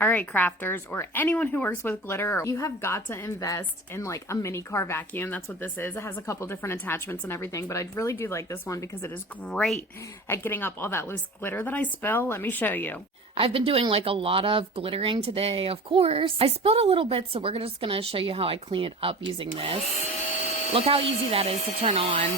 All right, crafters, or anyone who works with glitter, you have got to invest in like a mini car vacuum. That's what this is. It has a couple different attachments and everything, but I really do like this one because it is great at getting up all that loose glitter that I spill. Let me show you. I've been doing like a lot of glittering today, of course. I spilled a little bit, so we're just gonna show you how I clean it up using this. Look how easy that is to turn on.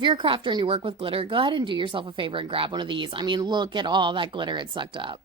If you're a crafter and you work with glitter, go ahead and do yourself a favor and grab one of these. I mean, look at all that glitter it sucked up.